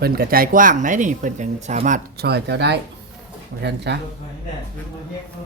เพิ่นกระจายกว้างได้นี่เพิ่นจึงสามารถช่วยเจ้าได้เพราะฉะนั้นซะ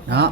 เนาะ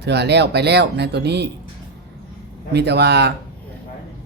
เถื่อแล้วไปแล้วในตัวนี้มีแต่ว่า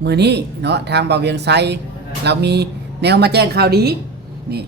มือนี้เนาะทางเบาเวียงไซเรามีแนวมาแจ้งข่าวดีนี่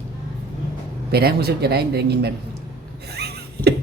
ไปได้รู้สึกจะได้ยินแบบ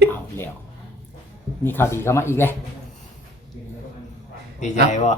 เอาแล้วมีข่าวดีเข้ามาอีกเลยดีใจบ่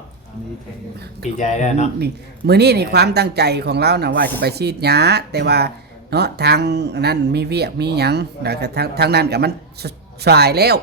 ดีใจแล้วเนาะนี่มือนี้นี่ความตั้งใจของเรานะว่าจะไปฉีดยาแต่ว่าเนาะทางนั้นมีเวียกมีหยังแล้วก็ทางนั้นก็มันสายแล้ว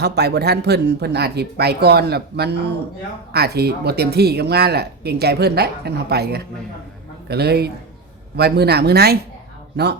เขาไปบ่ทันเพิ่นอาจสิไปก่อนแล้วมันอาจสิบ่เต็มที่กับงานแหละเกรงใจเพิ่นได้คันเขาไปก็เลยไว้มือหน้ามือในเนาะ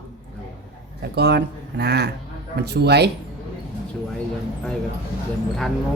แต่ก่อนนะมันสวยยังไปกับเดินบ่ทันงู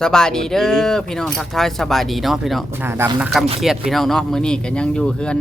สบายดีเด้อพี่น้องทักทายสบายดีเนาะพี่น้องหน้าดำนักกำเครียดพี่น้องเนาะมื้อนี้ก็ยังอยู่เฮือน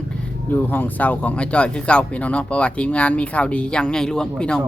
อยู่ห้องเช่าของอาจ้อยคือเก่าพี่น้องเนาะเพราะว่าทีมงานมีข่าวดีอย่างใหญ่หลวงพี่น้อง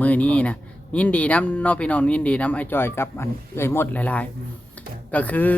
มื้อนี้นะยินดีนํเนาะพี่น้องยินดีนํอาจ้อยกับอันเอ้ยหมดหลายๆก็คือ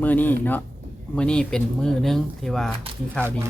มื้อนี้เนาะมื้อนี้เป็นมื้อนึงที่ว่ามีข่าวดี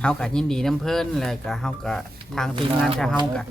เฮาก็ยินดีนํเพิ่นแล้วก็เฮาก็ทางทีมงานจะเฮาก็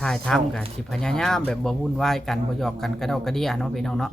ถ่ายทำก็สิพยายามแบบบ่วุ่นวายกันบ่หยอกกันกระดอกกระเดี่ยเนาะพี่น้องเนาะ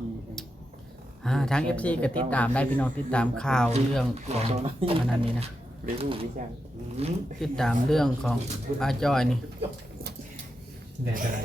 ทาง FC ก็ติดตามได้พี่น้องติดตามข่าวเรื่องของอันนั้นนี่นะติดตามเรื่องของอาจอยนี่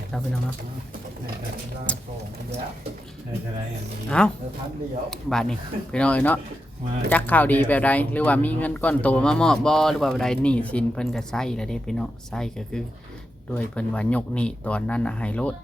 ครับพี่น้องเนาะเอาบาทนี่พี่น้องเนาะจักข่าวดีแบบใดหรือว่ามีเงินก้อนโตมามอบบ่หรือว่าแบบใดหนี้สินเพิ่นก็ใช้แล้วเด้พี่น้องใช้ก็คือด้วยเพิ่นว่ายกหนี้ตอนนั้นน่ะให้โลด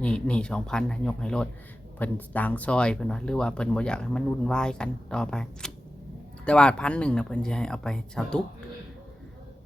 หนี้ 2,000 นะยกให้โลดเพิ่นต่างซอยเพิ่นว่าหรือว่าเพิ่นบ่อยากให้มันวุ่นวายกันต่อไปแต่ว่า1,000นะเพิ่นสิให้เอาไปชาวตุ๊ก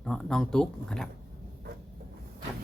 เนาะน้องตุ๊กนะครับ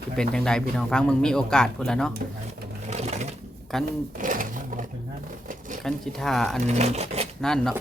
สิเป็นจังไดพี่น้องฟังมึงมีโอกาสพุ่นล่ะเนาะกันสิท่าอันนั่นเนาะ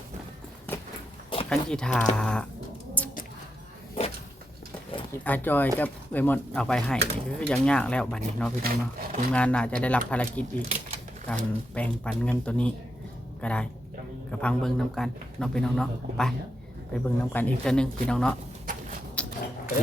กันสิท่าอาจอยกับเอ้ยหมดเอาไปให้คือยังยากแล้วบัดนี้เนาะพี่น้องเนาะทีมงานน่าจะได้รับภารกิจอีกการแบ่งปันเงินตัวนี้ก็ได้ก็พังเบิ่งนำกันเนาะพี่น้องเนาะไปเบิ่งนำกันอีกเทื่อนึงพี่น้องเนาะ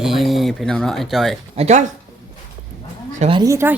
นี่พี่น้องเนาะอาจอยสวัสดีอาจอย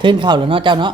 ขึ้นเข่าแล้วเนาะเจ้าเนาะ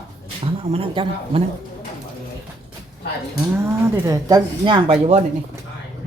เอามานั่งเจ้ามานั่งเดี๋ยวเจ้าย่างไปอยู่บ่นี่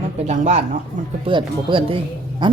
มันเป็นหลังบ้านเนาะมันเปื้อนบ่เปื้อนที่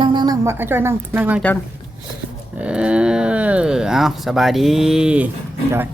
นั่งมาอาจอยนั่งเจ้าเอาสบายดีจอย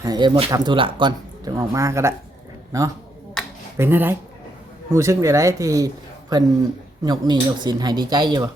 ให้หมดทำธุระก่อนจะออกมาก็ได้เนาะเป็นอะไรรู้สึกได้ที่เพิ่นยกหนี้ยกสินให้ดีใจอยู่บ่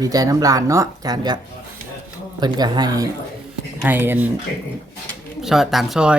ดีใจน้ำลานเนาะจานก็เพิ่นก็ให้อันซอยต่างซอย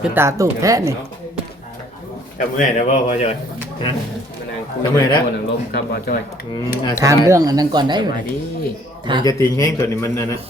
คือตาตุกแท้นี่กับมือได้บ่พอจอยฮะกับมือได้ลมครับบ่จ้อยถามเรื่องอันนั้นก่อนได้บ่ดีมันจะติงแห้งตัวนี้มันนะ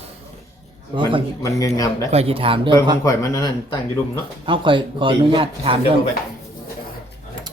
มันเงินงับนะข่อยสิถามเรื่องของข่อยมันนั่นตั้งอยู่ดุมเนาะเอาข่อยขออนุญาตถามเรื่อง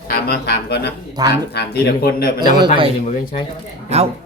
ถามก่อนนะถามทีละคนเด้อมันจะมาตั้งอยู่นี่บ่เป็นใช่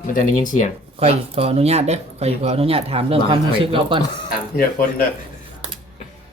มันจะได้ยินเสียงข่อยขออนุญาตเด้อข่อยขออนุญาตถามเรื่องความรู้สึกเราก่อนถามทีละคนเด้อ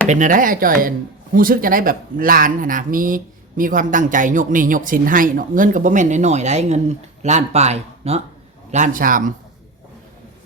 เป็นอะไรอาจอยอันรู้สึกจะได้แบบล้านนะมีความตั้งใจยกนี่ยกสินให้เนาะเงินก็บ่แม่นน้อยๆได้เงินล้านปลายเนาะล้านชาม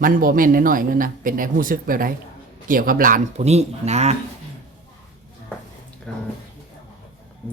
มันบ่แม่นน้อยๆเงินนะเป็นได้รู้สึกแบบใดเกี่ยวกับหลานผู้นี้นะ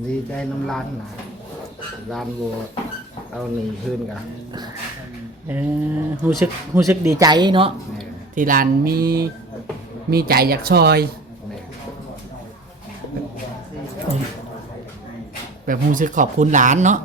ดีใจน้ำร้านนะร้านบัวเอาหนึ่งคืนกันรู้สึกดีใจเนาะที่หลานมีใจอยากช่วยแบบรู้สึกขอบคุณหลานเนาะ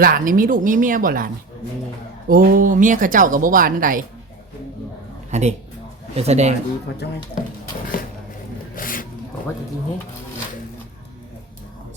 หลานนี่มีลูกมีเมียบ่หลานโอ้เมียเขาเจ้ากับบ่ว่านั่นใดอันนี้เป็นแสดงดีพอจ้อยบอกว่าจะดีให้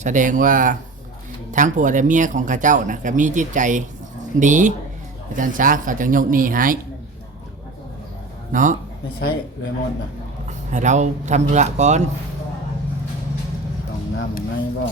แสดงว่าทั้งผัวและเมียของข้าเจ้านะก็มีจิตใจดีอาจารย์ช้าเขาจะยกหนี้ให้เนาะไม่ใช่เลมอนให้เราทำธุระก่อนต้องน้ำในบ่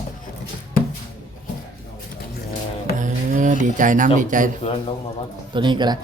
ด ดีใจน้ำดีใจ เพื่อนลงมาบ่ ตัวนี้ก็ได้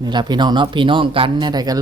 นี่ล่ะพี่น้องเนาะพี่น้องกันเนี่ยแต่ก็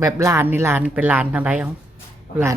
แบบหลานนี่หลานเป็นหลานทางใดเอาหลาน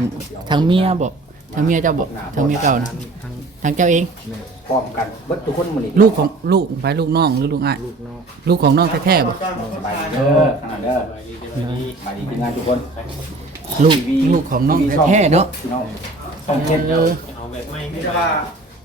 ทางเมียบอกทางเมียเจ้าบอกทางเมียเก่านะ ทั้ง ทางเจ้าเอง พร้อมกันเบิดทุกคนมื้อนี้ ลูกของลูกไปลูกน้องหรือลูกอ้าย ลูกน้อง ลูกของน้องแท้ๆบ่ สบายดีเด้อขนาดเด้อสบายดีทีมงานทุกคน ลูกของน้องแท้ๆเนาะ พี่น้องส่งเงิน เอาแบบไม่ นี่แต่ว่า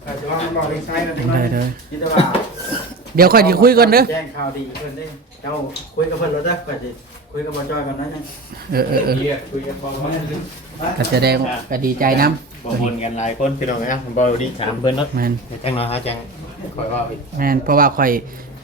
แต่ว่ามันบอกได้ใช้กัน ได้เลย นี่แต่ว่า เดี๋ยวค่อยสิคุยก่อนเด้อ แจ้งข่าวดีเพิ่นได้เจ้าคุยกับเพิ่นแล้วเด้อก็สิคุยกับบ่จอยกันนะ เออ เรียกคุยกันบ่ว่า ก็แสดงก็ดีใจน้ บ่บนกันหลายคนพี่น้องนะบ่ดีถามเพิ่นเนาะ ำแมน จังน้อยเฮาจังคอยว่าอีก แมนเพราะว่าข่อย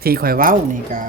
ที่ข่อยเว้านี่ก็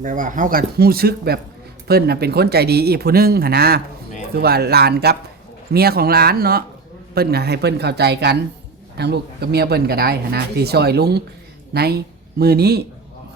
แบบว่าเฮาก็รู้สึกแบบเพิ่นน่ะเป็นคนใจดีอีกผู้หนึงหั่นนะ แม่ คือว่าหลานกับเมียของหลานเนาะเพิ่นก็ให้เพิ่นเข้าใจกันทั้งลูกกับเมียเพิ่นก็ได้หั่นนะที่ช่วยลุงในมือนี้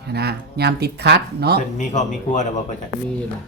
หั่นนะยามติดขัดเนาะ เพิ่นมีครอบมีครัวแล้วบ่ประจักษ์ มีนะ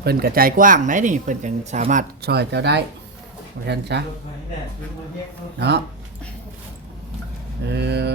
เพิ่นก็ใจกว้างไหนนี่เพิ่นจึงสามารถช่วยเจ้าได้ว่าซั่นซะเนาะเออ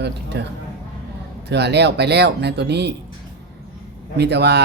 เถื่อแล้วไปแล้วในตัวนี้ มีแต่ว่า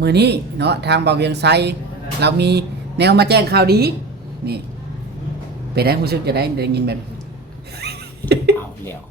มือนี้เนาะทางเบาเวียงไซเรามีแนวมาแจ้งข่าวดีนี่ไปได้รู้สึกจะได้ยินแบบ เอาแล้ว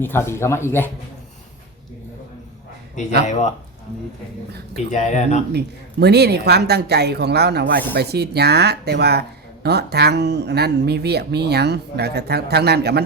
มีข่าวดีเข้ามาอีกเลย ดีใจบ่ดีใจแล้วเนาะ นี่มือนี้นี่ความตั้งใจของเรานะว่าจะไปฉีดยาแต่ว่าเนาะทางนั้นมีเวียกมีหยังแล้วก็ทางนั้นกับมัน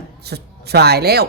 สายแล้ว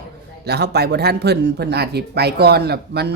แล้วเขาไปบนท่านเพิ่นอาจสิไปก่อนแล้วมัน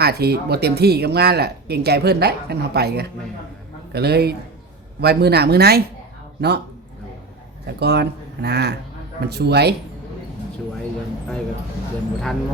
อาจสิบ่เต็มที่กับงานแหละเกรงใจเพิ่นได้ท่านเขาไปก็เลยไว้มือหน้ามือในเนาะแต่ก่อนนะมันสวย ช่วยยังไปกับเดินบ่ทันโม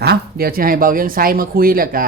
เอาเดี๋ยวจะให้เบาเวียงไซมาคุยแล้วก็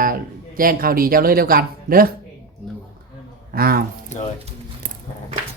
แจ้งข่าวดีเจ้าเลยเดียวกันเด้ออ้าว เลย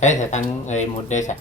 เอ้ยแต่ทั้งหมดได้ใช่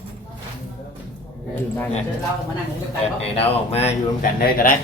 อยู่ได้ เรามานั่งเดียวกัน ให้เราออกมาอยู่ร่วมกันได้ก็ได้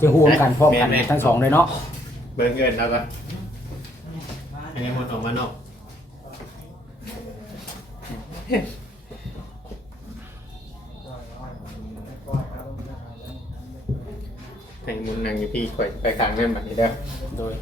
จะห่วมกันพร้อมกันทั้งสองเลยเนาะ เบิ่งเงินแล้วก็อันนี้หมดออกมานอกให้มุนนั่งอยู่ที่ข่อยไปกลางนั่นแบบนี้เด้อโดย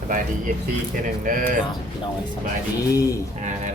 สบายดีเอฟซีแค่หนึ่งเด้อ พี่น้องส ส บา บาย ย ดี ดี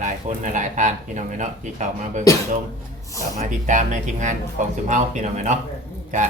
หลายๆคนหลายๆท่านพี่น้องเนาะที่เข้ามาเบิ่งมาชมเข้ามาติดตามในทีมงานของสุมเฮาพี่น้องเนาะก็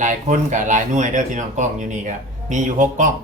หลายคนกับหลายหน่วยเด้อพี่น้องกล้องอยู่นี่ก็มีอยู่6กล้อง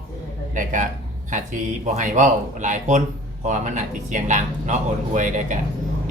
แต่ก็อาจสิบ่ให้เว้าหลายคนเพราะว่ามันอาจสิเสียงดังเนาะโอนอวยแล้วก็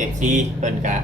FC เพิ่นก็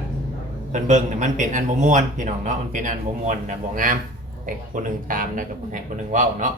เพิ่นเบิ่งน่ะมันเป็นอันบ่ม่วนพี่น้องเนาะมันเป็นอันบ่ม่วนน่ะบ่งามแต่คนหนึงถามแล้วก็คนให้คนหนึงเว้าเนาะ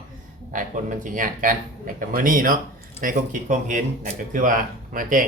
หลายคนมันสิยากกันแต่ก็มื้อนี้เนาะในความคิดความเห็นนั่นก็คือว่ามาแจ้ง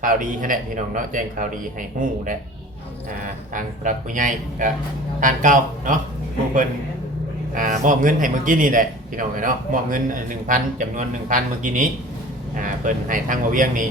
ข่าวดีให้แหละพี่น้องเนาะแจ้งข่าวดีให้ฮู้และทางผู้รับผู้ใหญ่ก็ทานเก่าเนาะผู้เพิ่นมอบเงินให้เมื่อกี้นี่แหละพี่น้องเนาะมอบเงิน1,000จำนวน 1,000 เมื่อกี้นี้เพิ่นให้ทางบ่เวียงนี่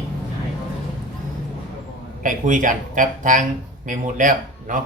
ได้คุยกันกับทางเมมูดแล้วเนาะ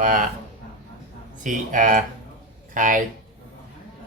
ว่าสิขาย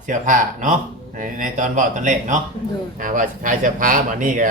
เสื้อผ้าเนาะในตอนเว้าตอนแรกเนาะว่าสิขายเสื้อผ้าบัดนี้ก็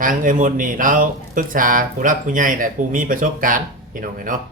ทางเอมูดนี่เราปรึกษาผู้รับผู้ใหญ่และผู้มีประสบการณ์พี่น้องเนาะ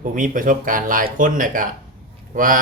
ผู้มีประสบการณ์หลายคนน่ะก็ว่า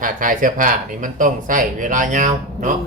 ถ้าขายเสื้อผ้านี่มันต้องใช้เวลายาวเนาะ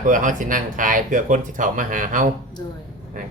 เพื่อเฮาสินั่งขายเพื่อคนที่เข้ามาหาเฮา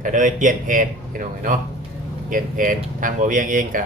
ก็เลยเปลี่ยนแผนพี่น้องเนาะเปลี่ยนแผนทางบ่เวียงเองก็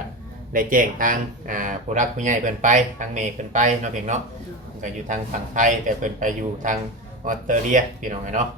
ได้แจ้งทางผู้รับผู้ใหญ่เพิ่นไปทางเมย์เพิ่นไปเนาะเพียงเนาะก็อยู่ทางฝั่งไทยแต่เพิ่นไปอยู่ทางออสเตรเลียพี่น้องเนาะ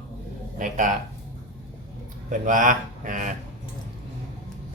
แล้วก็เพิ่นว่า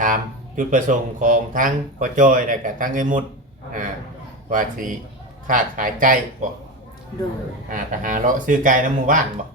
ตามจุดประสงค์ของทั้งพ่อจ้อยและก็ทั้งไอ้มุดว่าสิค้าขายไก่บ่ โดย ไปหาเลาะซื้อไก่ในหมู่บ้านบ่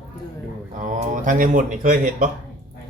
โดย อ๋อทั้งไอ้มุดนี่เคยเฮ็ดบ่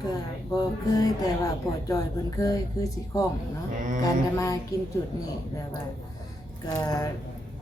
ก็บ่เคยแต่ว่าพอจอยเพิ่นเคยคือสิของเนาะ อืม การจะมากินจุดนี้แบบว่าก็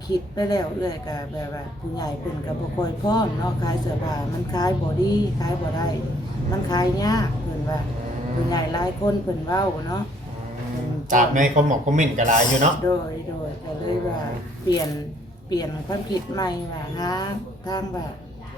คิดไปแล้วเรื่อยก็แบบว่าผู้ใหญ่เพิ่นก็บ่ค่อยพร้อมเนาะขายเสื้อผ้ามันขายบ่ดีขายบ่ได้ มันขายยากเพิ่นว่าผู้ใหญ่หลายคนเพิ่นเว้าเนาะ ตามในคอมเมนต์ก็หลายอยู่เนาะ โดยก็เลยว่าเปลี่ยนความคิดใหม่ว่าหาทางว่า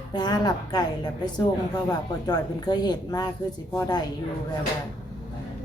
ไปหาหลับไก่แล้วไปส่งเพราะว่าปอจอยเป็นเคยเฮ็ดมาคือสิพ่อได้อยู่แบบว่า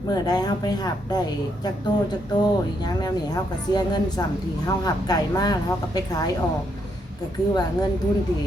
เมื่อใดเฮาไปหับได้จักโตอีกอย่างแนวนี้เฮาก็เสียเงินซ้ำที่เฮาหับไก่มาแล้วเฮาก็ไปขายออก ก็คือว่าเงินทุนที่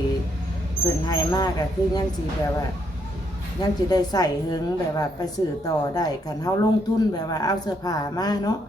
เพิ่นให้มาก็คือยังสิแบบว่ายังสิได้ใส่หึงแบบว่าไปซื้อต่อได้คันเฮาลงทุนแบบว่าเอาเสื้อผ้ามาเนาะ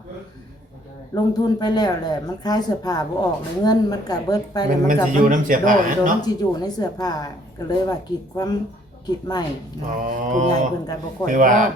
ลงทุนไปแล้วแหละมันขายเสื้อผ้าบ่ออกเลยเงินมันก็เบิดไปแล้ว มัน ก็ สิอยู่น้ำเสื้อผ้า โดย เนาะ มันสิอยู่ในเสื้อผ้าก็เลยว่าคิดความคิดใหม่ อ๋อ ผู้ใหญ่เพิ่นก็บ่ค่อย คือว่า พร้อม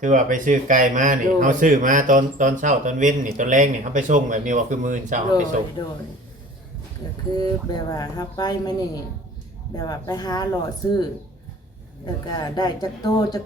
คือว่าไปซื้อไก่มานี่ โดย เฮาซื้อมาตอนเช้าตอนเว้นนี่ตอนแรกนี่เฮาไปส่งแบบนี้ว่าคือมื้อเช้า โด เฮาย ไปส่ง โดยก็คือแบบว่าเฮาไปมื้อนี้แบบว่าไปหาหล่อซื้อแล้วก็ได้จักโ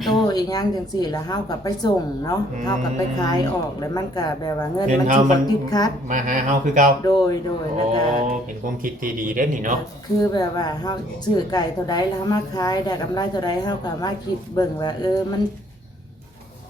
ตอีกอย่างจังซี่แล้วเฮาก็ไปส่งเนาะเฮาก็ไปขายออกแล้วมันก็แบบว่าเงิน เงิน มัน เฮา สิ มั บ่ น ติดขัด มาหาเฮาคือเก่า โดย โอ้ แล้วก็ เป็นความคิดที่ดีเด้อนี่เนาะ คือแบบว่าเฮาซื้อไก่เท่าใดแล้วเฮามาขายได้กำไรเท่าใดเฮาก็มาคิดเบิ่งว่ามัน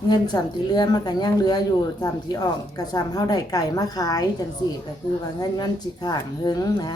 เงินสำที่เหลือมันก็ยังเหลืออยู่สำที่ออกก็ซ้ำเฮาได้ไก่มาขายจังซี่ก็คือว่าเงินมันสิข้างหึงนะ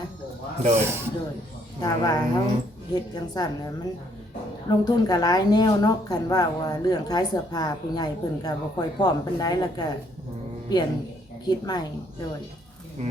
โดย โดยถ้าว่าเฮาเฮ็ดจังซั่นน่ะมันลงทุนก็หลายแนวเนาะคันว่าเรื่องขายเสื้อผ้าผู้ใหญ่เพิ่นก็บ่ค่อยพร้อมปานใดแล้วก็เปลี่ยนคิดใหม่โดย อื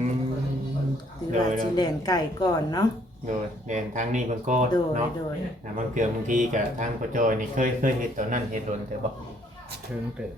ม ถือว่าสิเล่นไก่ก่อนเนาะ โดยเรียนทางนี้เพิ่นก็ โดย เนาะ โดย บางเทื่อบางทีก็ทางพ่อจอยนี่เคยเฮ็ดตัวนั้นเฮ็ดโดนแต่บ่ ถึงเติบ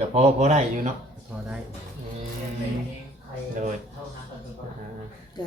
ก็พอได้อยู่เนาะ พอได้ อืมโดย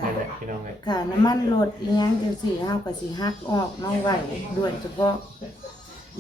นั่นแหละพี่น้องเอ้ย ค่าน้ำมันรถอีหยังจังซี่เฮาก็สิหักออกเนาะไว้ด้วยเฉพาะ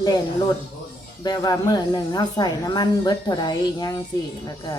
แล่นรถแบบว่ามื้อหนึงเฮาใส่น้ำมันเบิดเท่าใดอีหยังจังซี่แล้วก็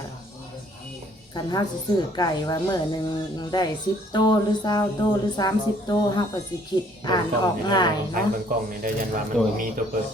คันเฮาสิซื้อไก่ว่ามื้อหนึงได้10โตหรือ20โตหรือ30โตเฮาก็สิคิดอ่านออกง่าย ทาง เนาะ เบิ่งกล้องนี่ได้ยันว่ามันบ่มีตัวเปิด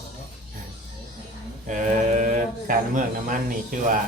การเมืองน้ำมันนี่คือว่า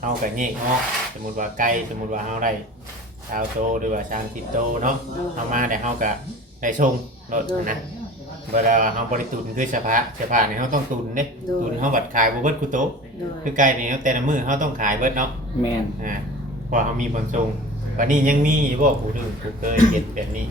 เฮาก็แยกออกสมมุติว่าไก่สมมุติว่าเฮาได้20โตหรือว่า30โตเนาะเฮามาได้เฮาก็ได้ส่งรถนะเวลาเฮาบ่ได้ตุนคือเสื้อผ้านี่เฮาต้องตุนเด้ตุนเฮาบัดขายบ่เบิดคุโตะ โดย คือไก่นี่แต่ละมื้อเฮาต้องขายเบิดเนาะ แม่น เพราะเฮามีบนส่งวันนี้ยังมีอยู่บ่ผู้ดื้อผู้เคยเฮ็ดแบบนี้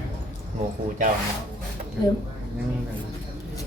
หมู่ครูเจ้าเนาะ เริ่ม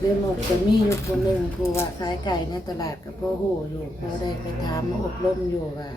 เริ่มหมดจะมีอยู่คนหนึ่งครูว่าขายไก่ในตลาดกับพ่อหูอยู่พอได้ไปถามมาอบรมอยู่ว่า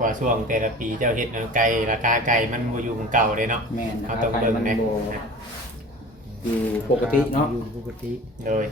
ว่าช่วงแต่ละปีเจ้าเฮ็ดเนาะไก่ราคาไก่มันบ่อยู่เหมือนเก่าเลยเนาะ แม่น เฮาต้องเบิ่ง มัน แน่ บ่อยู่ปกติเนาะ อยู่ปกติ โดย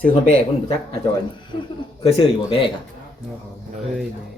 ซื้อข้าวแบกเพิ่นบ่จักอาจอยเคยซื้ออยู่บ่แบกอ่ะ เนาะเคยเลย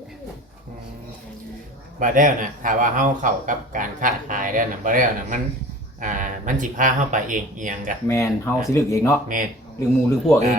บาดแล้วน่ะถ้าว่าเฮาเข้ากับการค้าขายแล้วน่ะบาดแล้วน่ะมันสิพาเฮาไปเองอีหยังกะ แม่นเฮาสิเลือกเองเนาะ แม่น เรื่องหมู่เรื่องพวกเอง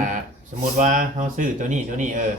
สมมุติว่าเฮาซื้อตัวนี้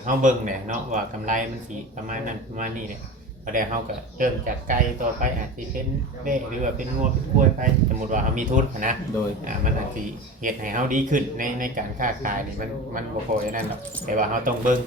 เฮาเบิ่งแหละเนาะว่ากำไรมันสิประมาณนั้นประมาณนี้แหละพอได้เฮาก็เริ่มจากไก่ต่อไปอาจสิเป็นเบ้หรือว่าเป็นงัวเป็นกล้วยไปสมมุติว่าเฮามีทุนนะ โดย มันอาจสิเฮ็ดให้เฮาดีขึ้นในการค้าขายนี่มันบ่พออย่างนั้นหรอกแต่ว่าเฮาต้องเบิ่ง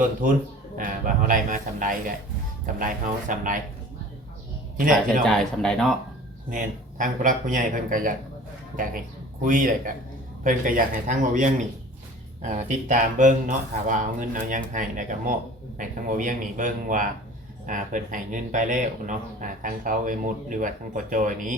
ต้นทุนว่าเฮาได้มาทำไรได้กำไรเฮาทำไรนี่แห ค่า ละ ใช้ พี่น้อง จ่ายสำใดเนาะ แม่นทางผู้รักผู้ใหญ่เพิ่นก็อยากให้คุยเลยก็เพิ่นก็อยากให้ทางบ่เวียงนี่ติดตามเบิ่งเนาะถ้าว่าเอาเงินเอาหยังให้แล้วก็มอบให้ทางบ่เวียงนี่เบิ่งว่าเพิ่นให้เงินไปแล้วเนาะทางเขาไอ้มุดหรือว่าทางปจอยนี้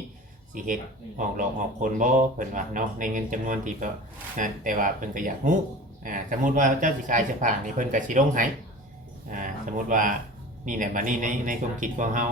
สิเฮ็ดออกหลอกออกผลบ่เพิ่นว่าเนาะในเงินจำนวนที่ก็นั่นแต่ว่าเพิ่นก็อยากรู้สมมุติว่าเจ้าสิขายเสื้อผ้านี่เพิ่นก็สิลงให้สมมุติว่านี่แหละบัดนี้ในความคิดของเฮา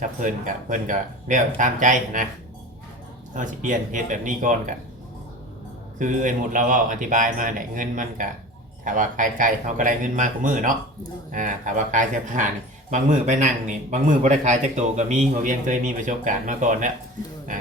กับเพิ่นก็เรียกตามใจนะเฮาสิเปลี่ยนเฮ็ดแบบนี้ก่อนก็คือไอ้หมุดเราเว้าอธิบายมาเนี่ยเงินมันก็ถ้าว่าขายไก่เฮาก็ได้เงินมากกว่ามื้อเนาะถ้าว่าขายเสื้อผ้านี่บางมื้อไปนั่งนี่บางมื้อบ่ได้ขายจักโตก็มีบ่เวียงเคยมีประสบการณ์มาก่อนแล้ว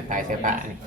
ขายเสื้อผ้านี่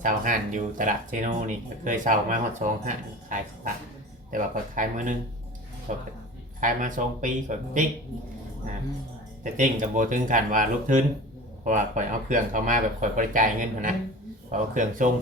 เช่าห้านอยู่ตลาดเชโนนี่ก็เคยเช่ามาฮอด2ห้านขายเสื้อผ้าแต่ว่าพอขายมื้อนึงก็ขายมา2ปีก็ติ๊กแต่เจ๊งกับโบถึงขั้นว่าลุกทึนเพราะว่าข่อยเอาเครื่องเข้ามาแบบข่อยบริจ่ายเงินหั้นนะเอาเครื่องส่ง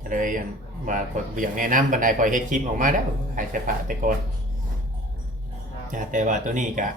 ก็เลยว่าข่อยบ่อยากแนะนำบันไดข่อยเฮ็ดคลิปออกมาแล้วขายเสื้อผ้าแต่ก่อนแต่ว่าตัวนี้ก็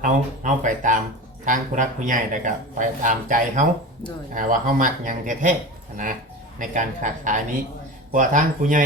เฮาไปตามทางผู้รักผู้ใหญ่แล้วก็ไปตามใจเฮา โดย ว่าเฮามักหยังแท้ๆนะในการค้าขายนี้เพราะว่าทางผู้ใหญ่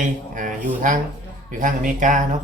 อยู่ทางอเมริกาเนาะ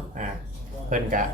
เพิ่นก็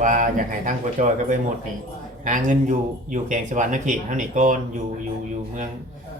ว่าอยากให้ทางโปรโจยก็ไปหมดนี่ หาเงินอยู่แกงสวรรค์นครเท่านี้ก่อนอยู่เมือง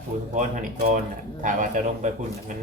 อุทุมพรเท่านี้ก่อนน่ะถ้าว่าจะลงไปพุ่นน่ะมัน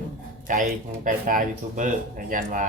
ไกลหูไกลตายูทูบเบอร์นะยันว่า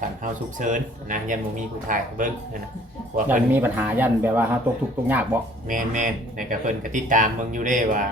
สันเฮาสุกเชิญนะยันบ่มีผู้ถ่ายเบิ่งนั่นน่ะว่า ยั เพิ่ น น มีปัญหายันแบบว่าเฮาตกทุกข์ตกยากบ่ แม่นๆในก็เพิ่นก็ติดตามเบิ่งอยู่เด้ว่า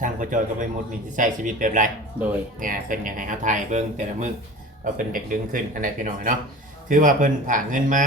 ทางพ่อจอยกับใบหมุดนี่สิใช้ชีวิตแบบไร โดย เนี่ยเพิ่นอยากให้เฮาถ่ายเบิ่งแต่ละมื้อว่าเพิ่นเด็กดึงขึ้นอันใดพี่น้องเนาะคือว่าเพิ่นฝากเงินมา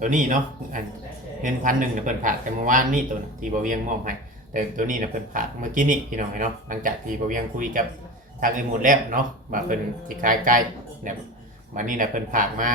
ตัวนี้เนาะอันเงิน1,000น่ะเพิ่นฝากแต่เมื่อวานนี่ตัวที่บ่เวียงมอบให้แต่ตัวนี้น่ะเพิ่นฝากเมื่อกี้นี่พี่น้องเนาะหลังจากที่บ่เวียงคุยกับทางไอ้หมุดแล้วเนาะว่าเพิ่นสิขายไก่เนี่ยวันนี้น่ะเพิ่นฝากมา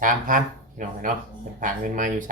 3,000พี่น้องเนาะเพิ่นฝากเงินมาอยู่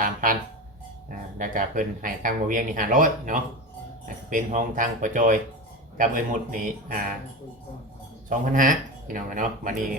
3,000แล้วก็เพิ่นให้ทางบ่เวียงนี่500เนาะเป็นห้องทางพ่อจอยกับไอ้หมุดนี่2,500พี่น้องเนาะวันนี้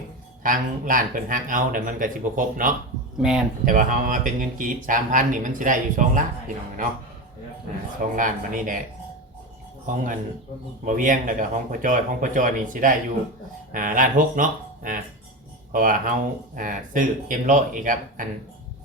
ทางร้านเพิ่นฮักเอาแต่มันก็สิบ่ครบเนาะ แม่น แต่ว่าเฮามาเป็นเงินกีบ 3,000 นี่มันสิได้อยู่2ล้านพี่น้องเนาะ2ล้านวันนี้แหละของเงินบ่เวียงแล้วก็ของพ่อจอยนี่สิได้อยู่ล้าน6เนาะเพราะว่าเฮาซื้อเอ็มร้อยอีกครับอัน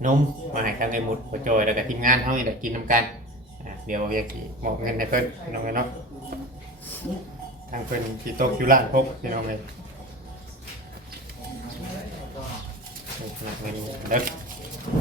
นมมาให้ทางไอ้หมุดพ่อจอยแล้วก็ทีมงานเฮานี่ได้กินนํกันเดี๋ยวบ่เวียงสิมอบเงินให้เพิ่นพี่น้องเนาะทางเพิ่นสิตกอยู่ล้าน6พี่น้องเอ้ยเงินเด้อ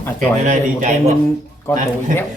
อาจอย เป็นอะไรดีใจบ่ เงินก้อนโตอีกแล้ว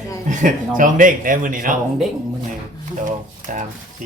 ช่องเด้งได้มื้อนี้ ส เนาะ องเด้งมึง 1 2 3 4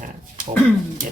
5 6 7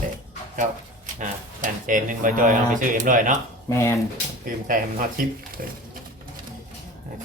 8 9จันเจน1บ่จอยเอาไปซื้อเอ็มร้อยเนาะ แม่น ตื่มใส่มันฮอตชิป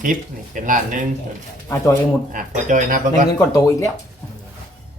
ชิปนี่เป็นล้านหนึง อาจอยเองหมด พอจอยนับเบิ่ง ได้ ก่อน เงินก้อนโตอีกแล้ว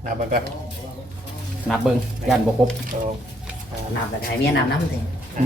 นับเบิ่งก่อน นับเบิ่งยันบ่ครบ 2 นับแบบไหนเมียนับน้ำสิ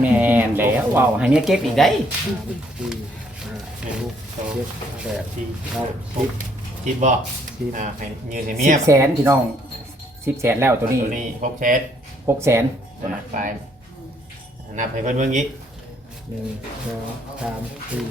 แม่นแล้วว้าวให้เมียเก็บอีกได้ 4 5 6 7 8 4 9 10 10บ่ให้ยืนให้เมีย 10 แสนพี่น้อง10 แสนแล้วตัวนี้ ตัวนี้6เชด 6 แสนตัวนั้น ไปนับให้เพิ่นเบิ่งอีก 1 2 3 4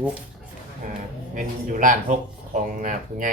5 6 เป็นอยู่ร้านพกของผู้ใหญ่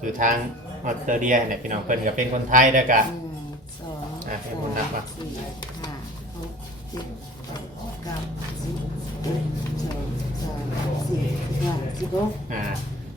อยู่ทางออสเตรเลียเนี่ยพี่น้องเพิ่นก็เป็นคนไทยแล้วก็ 1 2 ให้ผมนับมา 4 5 6 7 8 9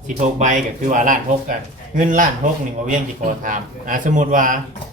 10 16ใบก็คือว่าร้านพกกันเงินร้านพกนี่บ่เวียงสิขอถามสมมุติว่า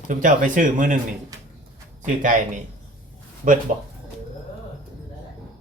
ทุกเจ้าไปซื้อมื้อหนึงนี่ซื้อไก่นี่เบิดบ่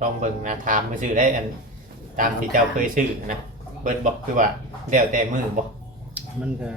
ลองเบิ่งนะถามไปซื้อได้อันตามที่เจ้าเคยซื้อนะเบิดบ่คือว่าแล้วแต่มื้อบ่ มันก็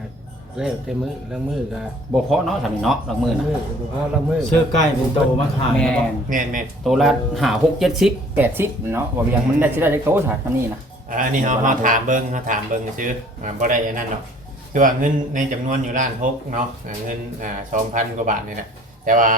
แล้วแต่มือละมือก็ บ่เพาะเนาะทำนี่เนาะหลังมือนะ มือก็พอละมือ เสื้อใกล้เป็นโตมาขาย แม่น แม่น ตัวละ5 6 70 80เนาะว่าอย่างมันได้สิได้เล็กโตซะทำนี่นะ อันนี้เฮาถามเบิ่งซื้อบ่ได้อันนั้นเนาะคือว่าเงินในจำนวนอยู่ร้านพกเนาะเงิน2,000 กว่าบาทนี่แหละแต่ว่า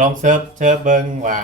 ลองเซิร์ชเบิ่งว่า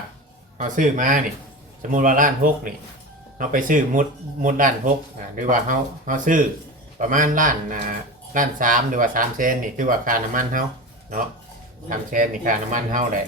เฮาซื้อมานี่สมมุติว่าร้านพกนี่เฮาไปซื้อมุดร้านพกหรือว่าเฮาซื้อประมาณร้าน3หรือว่า3เซนนี่คือว่าค่าน้ำมันเฮาเนาะ3เซนนี่ค่าน้ำมันเฮาแหละ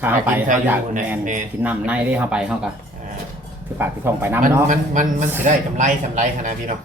ข้าวไปเขาอยาก แม่ แม่ น นกินน้ำในได้เข้าไปเข้ากัน คือปากที่ท้องไปน้ำ มัน เนาะ มันสิได้กำไรขนาดพี่เนาะ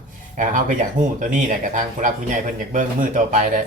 เฮาก็อยากฮู้ตัวนี้แหละกับทางผู้รักผู้ใหญ่เพิ่นอยากเบิ่งมื้อต่อไปได้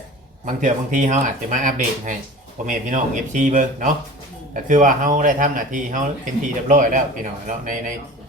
บางเทื่อบางทีเฮาอาจจะมาอัปเดตให้พ่อแม่พี่น้อง FC เบิ่งเนาะก็คือว่าเฮาได้ทำหน้าที่เฮาเป็นที่เรียบร้อยแล้วพี่น้องเนาะ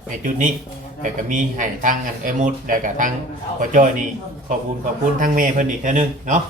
ในจุดนี้แต่ก็มีให้ทางอันมุดแล้วก็ทางพ่อจ้อยนี่ขอบคุณทางแม่เพิ่นอีกเทื่อนึงเนาะ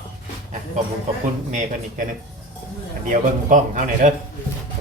ขอบคุณแม่เพิ่นอีกเทื่อนึงเดี๋ยวเบิ่งกล้องเฮาหน่อยเด้อ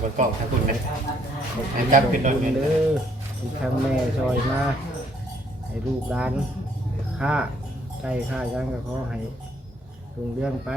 เบิ่งกล้องทางคุณนะให้จับขึ้นรถ เด้ เด้อ อทางแม่ซอยมาให้ลูกหลานค่าใกล้ค่ายังก็ขอให้ลงเรื่องไป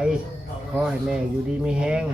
ขอให้แม่อยู่ดีมีแห้ง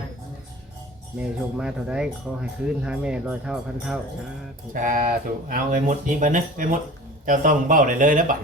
แม่ส่งมาเท่าใดขอให้คืนหาแม่100 เท่าพันเท่าสาธุ สาธุเอาหมดอีกบัดนะหมดเจ้าต้องเบ้าได้เลยแล้วบัด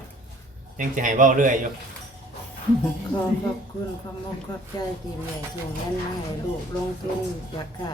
ยังสิให้เบ้าเรื่อยอยู่ ขอขอบคุณความมขอบใจที่แม่ส่งเงินมาให้ลูกลงทุนอยากขา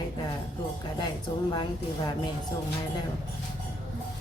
ยก็ลูกก็ได้สมหวังที่ว่าแม่ส่งให้แล้ว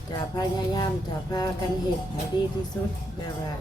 จะพยายามจะพากันเฮ็ดให้ดีที่สุดแบบว่า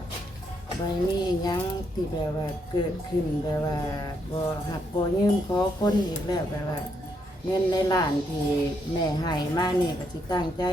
บ่มีหยังที่แบบว่าเกิดขึ้นแบบว่าบ่หักบ่ยืมขอคนอีกแล้วแบบว่าเงินในร้านที่แม่ให้มานี่ก็สิตั้งใจ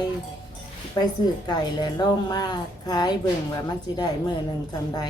ไปซื้อไก่และลงมาขายเบิ่งว่ามันสิได้มื้อหนึงจำใด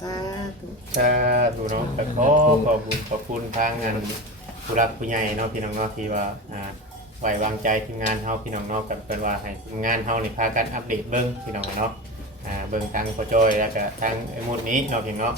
สาธุ สาธุเนาะแต่ขอบคุณทางงานผู้รักผู้ใหญ่เนาะพี่น้องเนาะที่ว่า ไว้วางใจทีมงานเฮาพี่น้องเนาะกันเป็นว่าให้ทีมงานเฮานี่พากันอัปเดตเบิ่งพี่น้องเนาะเบิ่งทางพ่อจ้อยแล้วก็ทางไอ้หมดนี้เนาะพี่น้อง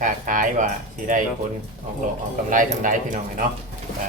ค้าขายว่าสิได้ผลออกดอกออกกำไรทางใดพี่น้องเนาะก็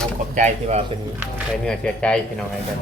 ผมขอบใจที่ว่าเป็นเนื้อเชื่อใจพี่น้องก็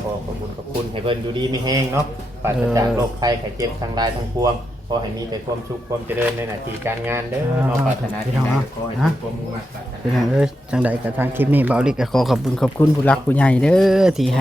ขอบคุณให้เพิ่นอยู่ดีไม่แห้งเนาะปราศจากโรคภัยไข้เจ็บทางใดทางปวงขอให้มีแต่ความสุขความเจริญในหน้าที่การงานเด้อเนาะปรารถนาที่ใดขอให้ทุกความมุ่งมั่นปรารถนา พี่น้องเอ้ยจังใดกับทางคลิปนี้เบาลิกก็ขอขอบคุณผู้รักผู้ใหญ่เด้อที่ใ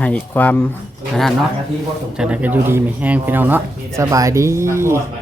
ห้ความอันนั้นเนาะจังใดก็อยู่ดีไม่แห้งพี่น้องเนาะสบายดี มา